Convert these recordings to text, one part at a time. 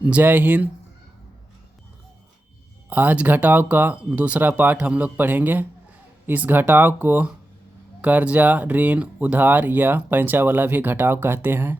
जय हिंद। आज घटाव का दूसरा पाठ हम लोग पढ़ेंगे। इस घटाव को कर्जा, ऋण, उधार या पैंचा वाला भी घटाव कहते हैं।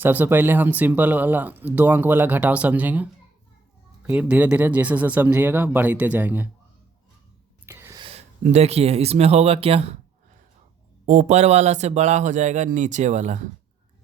सबसे पहले हम सिंपल वाला 2 अंक वाला घटाव समझेंगे, फिर धीरे धीरे जैसे जैसे समझिएगा बढ़ते जाएंगे। देखिए इसमें होगा क्या, ऊपर वाला से बड़ा हो जाएगा नीचे वाला।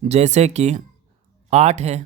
जैसे कि 8 है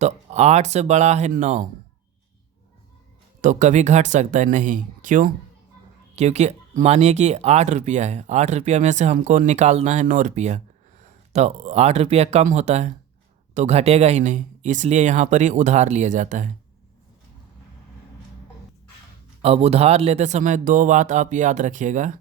तो 8 से बड़ा है 9, तो कभी घट सकता है नहीं। क्यों? क्योंकि मानिए कि 8 रुपया है, 8 रुपया में से हमको निकालना है 9 रुपया, तो 8 रुपया कम होता है तो घटेगा ही नहीं, इसलिए यहाँ पर ही उधार लिया जाता है। अब उधार लेते समय 2 बात आप याद रखिएगा।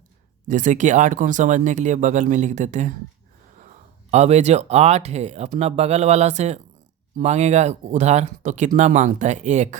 जैसे कि 8 को हम समझने के लिए बगल में लिख देते हैं। अब ये जो 8 है अपना बगल वाला से मांगेगा उधार, तो कितना मांगता है? 1।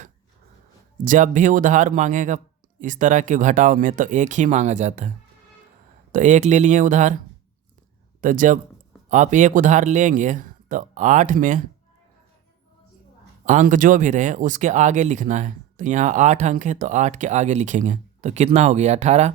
जब भी उधार मांगेगा इस तरह के घटाव में तो 1 ही मांगा जाता है, तो 1 ले लिए उधार। तो जब आप 1 उधार लेंगे तो 8 में अंक जो भी रहे उसके आगे लिखना है। तो यहाँ 8 अंक है तो 8 के आगे लिखेंगे, तो कितना हो गया? 18।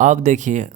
अब देखिए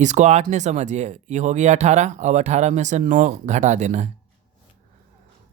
इसको 8 ने समझिए, ये हो गया 18। अब 18 में से 9 घटा देना है,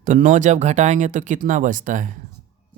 तो 9 जब घटाएंगे तो कितना बचता है?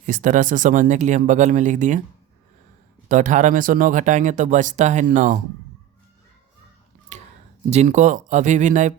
इस तरह से समझने के लिए हम बगल में लिख दिए। तो 18 में से 9 घटाएंगे तो बचता है 9। जिनको अभी भी नए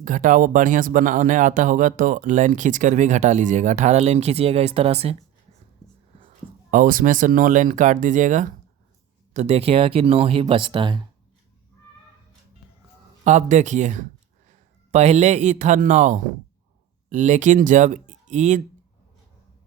घटाव बढ़िया से बनाने आता होगा तो लाइन खींचकर भी घटा लीजिएगा। 18 लाइन खींचिएगा इस तरह से और उसमें से 9 लाइन काट दीजिएगा, तो देखिएगा कि 9 ही बचता है। अब देखिए पहले ई था 9, लेकिन जब ई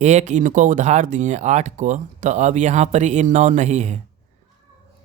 1 इनको उधार दिए 8 को, तो अब यहाँ पर ये 9 नहीं है,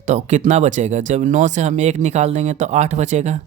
तो कितना बचेगा? जब 9 से हम 1 निकाल देंगे तो 8 बचेगा।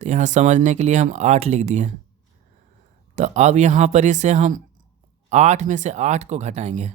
तो यहाँ समझने के लिए हम 8 लिख दिए। तो अब यहाँ पर इसे हम 8 में से 8 को घटाएंगे।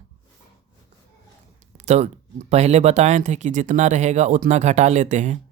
तो पहले बताए थे कि जितना रहेगा उतना घटा लेते हैं,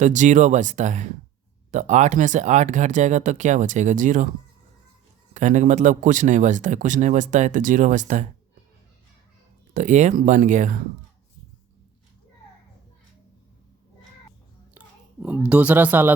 तो 0 बचता है। तो 8 में से 8 घट जाएगा तो क्या बचेगा? 0। कहने का मतलब कुछ नहीं बचता है, कुछ नहीं बचता है तो 0 बचता है। तो ये बन गया। दूसरा सवाल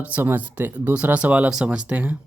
अब समझते हैं।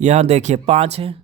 यहाँ देखिए 5 है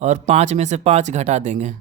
और 5 में से 5 घटा देंगे,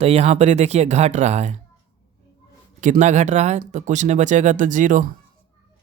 तो यहाँ पर ही देखिए घट रहा है। कितना घट रहा है? तो कुछ नहीं बचेगा तो 0।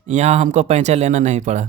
यहाँ हमको पैंचा लेना नहीं पड़ा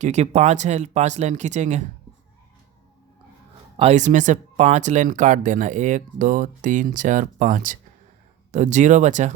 क्योंकि 5 है, 5 लाइन खींचेंगे और इसमें से 5 लाइन काट देना, 1 2 3 4 5, तो 0 बचा।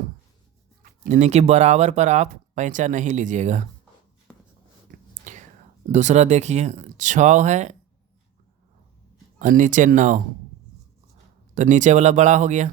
यानी कि बराबर पर आप पैंचा नहीं लीजिएगा। दूसरा देखिए 6 है और नीचे 9, तो नीचे वाला बड़ा हो गया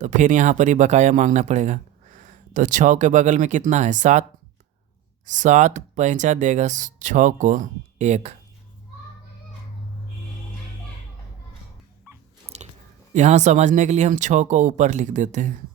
तो फिर यहाँ पर ही बकाया मांगना पड़ेगा। तो 6 के बगल में कितना है? 7। 7 पैंचा देगा 6 को 1। यहाँ समझने के लिए हम 6 को ऊपर लिख देते हैं।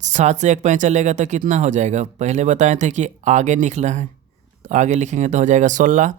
7 से 1 पैंचा लेगा तो कितना हो जाएगा? पहले बताए थे कि आगे निकला है, तो आगे लिखेंगे तो हो जाएगा 16।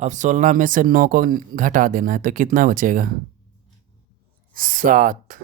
अब 16 में से 9 को घटा देना है, तो कितना बचेगा? 7।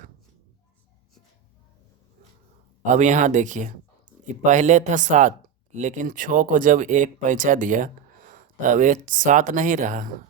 अब यहाँ देखिए ये पहले था 7, लेकिन 6 को जब 1 पैंचा दिया तो अब ये 7 नहीं रहा,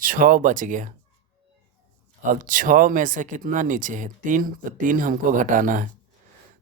6 बच गया। अब 6 में से कितना नीचे है? 3, तो 3 हमको घटाना है।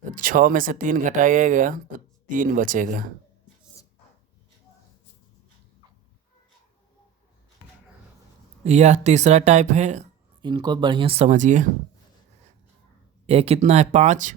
तो 6 में से 3 घटाइएगा तो 3 बचेगा। यह तीसरा टाइप है, इनको बढ़िया समझिए। ये कितना है? 5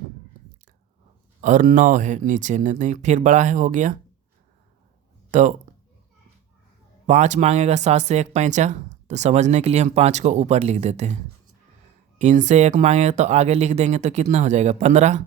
और 9 है नीचे, नहीं फिर बड़ा है हो गया, तो 5 मांगेगा 7 से 1 पैंचा, तो समझने के लिए हम 5 को ऊपर लिख देते हैं। इनसे 1 मांगेगा तो आगे लिख देंगे, तो कितना हो जाएगा? 15।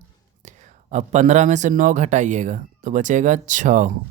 अब 15 में से 9 घटाइएगा तो बचेगा 6।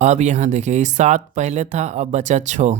अब यहाँ देखिए ये 7 पहले था, अब बचा 6,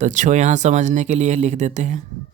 तो 6 यहाँ समझने के लिए लिख देते हैं।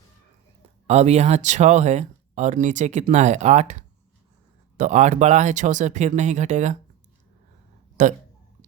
अब यहाँ 6 है और नीचे कितना है? 8, तो 8 बड़ा है 6 से, फिर नहीं घटेगा। तो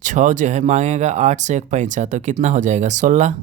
6 जो है मांगेगा 8 से 1 पैंचा, तो कितना हो जाएगा 16।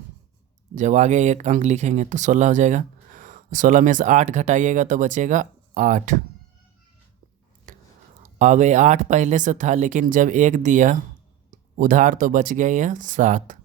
जब आगे एक अंक लिखेंगे तो 16 हो जाएगा। 16 में से 8 घटाइएगा तो बचेगा 8। अब ये 8 पहले से था, लेकिन जब 1 दिया उधार तो बच गया ये 7।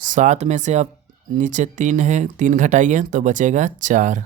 7 में से अब नीचे 3 है, 3 घटाइए तो बचेगा 4।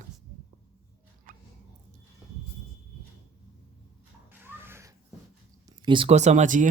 इसको समझिए।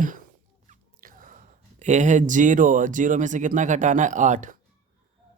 ये है 0, 0 में से कितना घटाना है 8,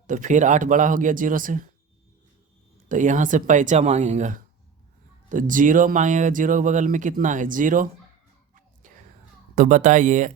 तो फिर 8 बड़ा हो गया 0 से, तो यहाँ से पैंचा मांगेगा, तो 0 मांगेगा। 0 के बगल में कितना है 0, तो बताइए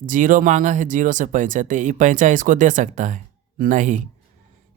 0 मांगा है 0 से पैंचा, तो ये पैंचा इसको दे सकता है नहीं।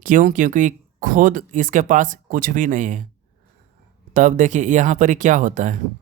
क्यों? क्योंकि खुद इसके पास कुछ भी नहीं है। तब देखिए यहाँ पर क्या होता है,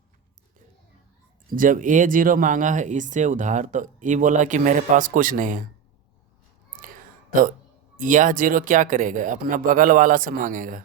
जब ये 0 मांगा है इससे उधार, तो ये बोला कि मेरे पास कुछ नहीं है, तो यह 0 क्या करेगा, अपना बगल वाला से मांगेगा।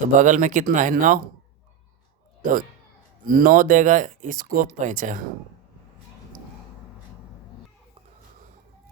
तो बगल में कितना है 9, तो 9 देगा इसको पैंचा।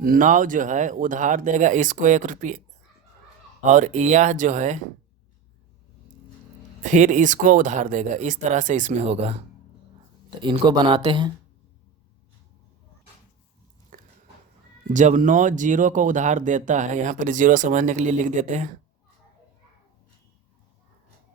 9 जो है उधार देगा इसको 1 रुपये, और यह जो है फिर इसको उधार देगा। इस तरह से इसमें होगा। तो इनको बनाते हैं। जब 9 0 को उधार देता है, यहाँ पर 0 समझने के लिए लिख देते हैं।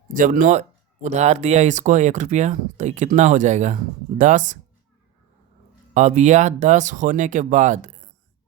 जब 9 उधार दिया इसको 1 रुपया, तो ये कितना हो जाएगा 10। अब यह 10 होने के बाद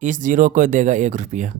इस 0 को देगा 1 रुपया,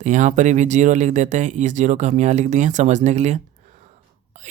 तो यहाँ पर भी 0 लिख देते हैं। इस 0 को हम यहाँ लिख दिए हैं समझने के लिए।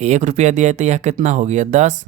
1 रुपया दिया है तो यह कितना हो गया 10।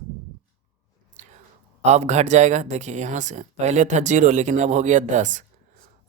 अब घट जाएगा, देखिए यहाँ से पहले था 0 लेकिन अब हो गया 10।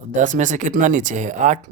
अब 10 में से कितना नीचे है 8,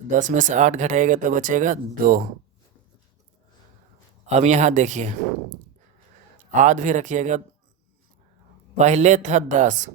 10 में से 8 घटाएगा तो बचेगा 2। अब यहाँ देखिए आध भी रखिएगा। पहले था 10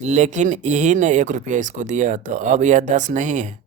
लेकिन यही ने 1 रुपया इसको दिया, तो अब यह 10 नहीं है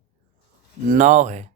9 है।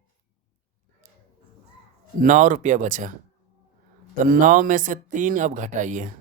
9 रुपया बचा, तो 9 में से 3 अब घटाइए।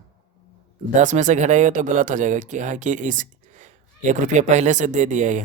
10 में से घटाइएगा तो गलत हो जाएगा, क्या है कि इस 1 रुपया पहले से दे दिया ये,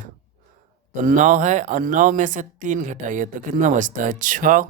तो 9 है, और 9 में से 3 घटाइए तो कितना बचता है 6।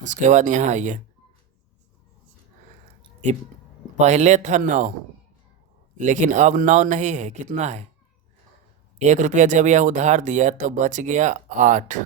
उसके बाद यहाँ आइए, पहले था 9 लेकिन अब 9 नहीं है, कितना है 1 रुपया जब यह उधार दिया तो बच गया 8।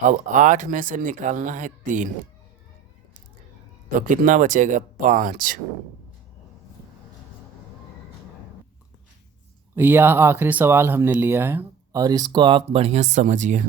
अब 8 में से निकालना है 3, तो कितना बचेगा 5। यह आखिरी सवाल हमने लिया है, और इसको आप बढ़िया से समझिए।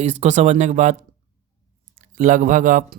इसको समझने के बाद लगभग आप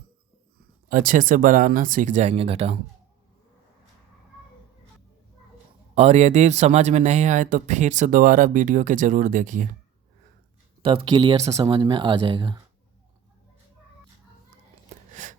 अच्छे से बनाना सीख जाएंगे घटाओ। और यदि समझ में नहीं आए तो फिर से दोबारा वीडियो के ज़रूर देखिए, तब क्लियर से समझ में आ जाएगा।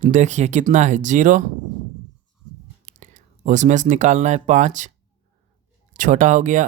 देखिए कितना है 0, उसमें से निकालना है 5, छोटा हो गया,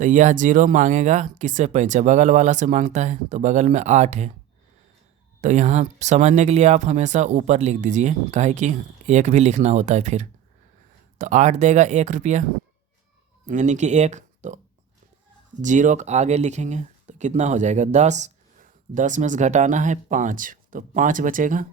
तो यह 0 मांगेगा किससे पैंचा, बगल वाला से मांगता है, तो बगल में 8 है। तो यहाँ समझने के लिए आप हमेशा ऊपर लिख दीजिए, काहे कि 1 भी लिखना होता है फिर। तो 8 देगा 1 रुपया, यानी कि 1, तो 0 आगे लिखेंगे तो कितना हो जाएगा 10। 10 में से घटाना है 5, तो 5 बचेगा।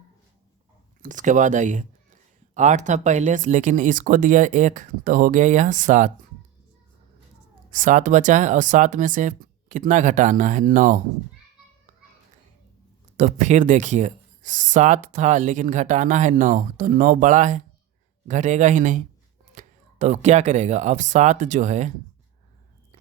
उसके बाद आइए 8 था पहले लेकिन इसको दिया 1, तो हो गया यह 7। 7 बचा है, और 7 में से कितना घटाना है 9। तो फिर देखिए 7 था लेकिन घटाना है 9, तो 9 बड़ा है, घटेगा ही नहीं। तो क्या करेगा, अब 7 जो है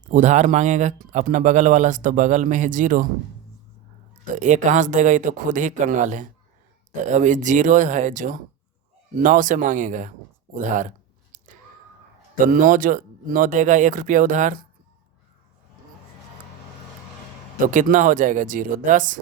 उधार मांगेगा अपना बगल वाला से, तो बगल में है 0, तो 1 कहाँ से देगा, ये तो खुद ही कंगाल है। तो अब ये 0 है जो 9 से मांगेगा उधार, तो 9 देगा 1 रुपया उधार, तो कितना हो जाएगा 0 10।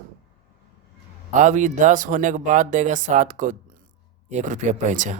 अब ये 10 होने के बाद देगा 7 को 1 रुपया पैंचा,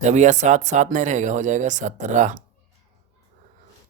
तब यह 7 7 नहीं रहेगा, हो जाएगा 17।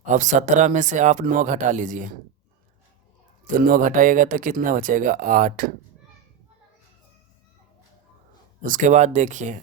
अब 17 में से आप 9 घटा लीजिए, तो 9 घटाइएगा तो कितना बचेगा 8। उसके बाद देखिए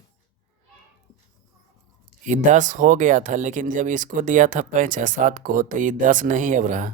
ये 10 हो गया था, लेकिन जब इसको दिया था 5 7 को तो ये 10 नहीं अब रहा,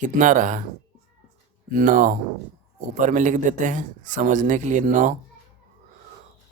कितना रहा 9। ऊपर में लिख देते हैं समझने के लिए 9।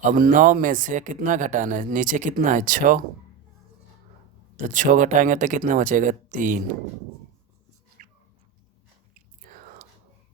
अब 9 में से कितना घटाना है, नीचे कितना है 6, तो 6 घटाएंगे तो कितना बचेगा 3।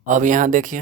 अब यहाँ देखिए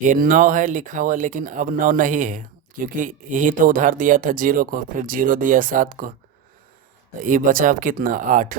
ये 9 है लिखा हुआ, लेकिन अब 9 नहीं है, क्योंकि यही तो उधार दिया था 0 को, फिर 0 दिया 7 को, तो ये बचा अब कितना 8।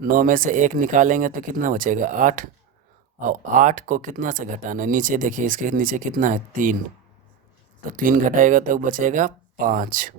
9 में से 1 निकालेंगे तो कितना बचेगा 8, और 8 को कितना से घटाना है, नीचे देखिए इसके नीचे कितना है 3, तो 3 घटाएगा तो बचेगा 5।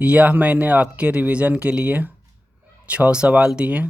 यह मैंने आपके रिवीजन के लिए 6 सवाल दिए।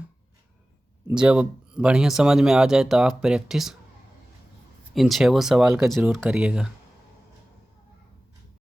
जब बढ़िया समझ में आ जाए तो आप प्रैक्टिस इन 6 सवाल का ज़रूर करिएगा।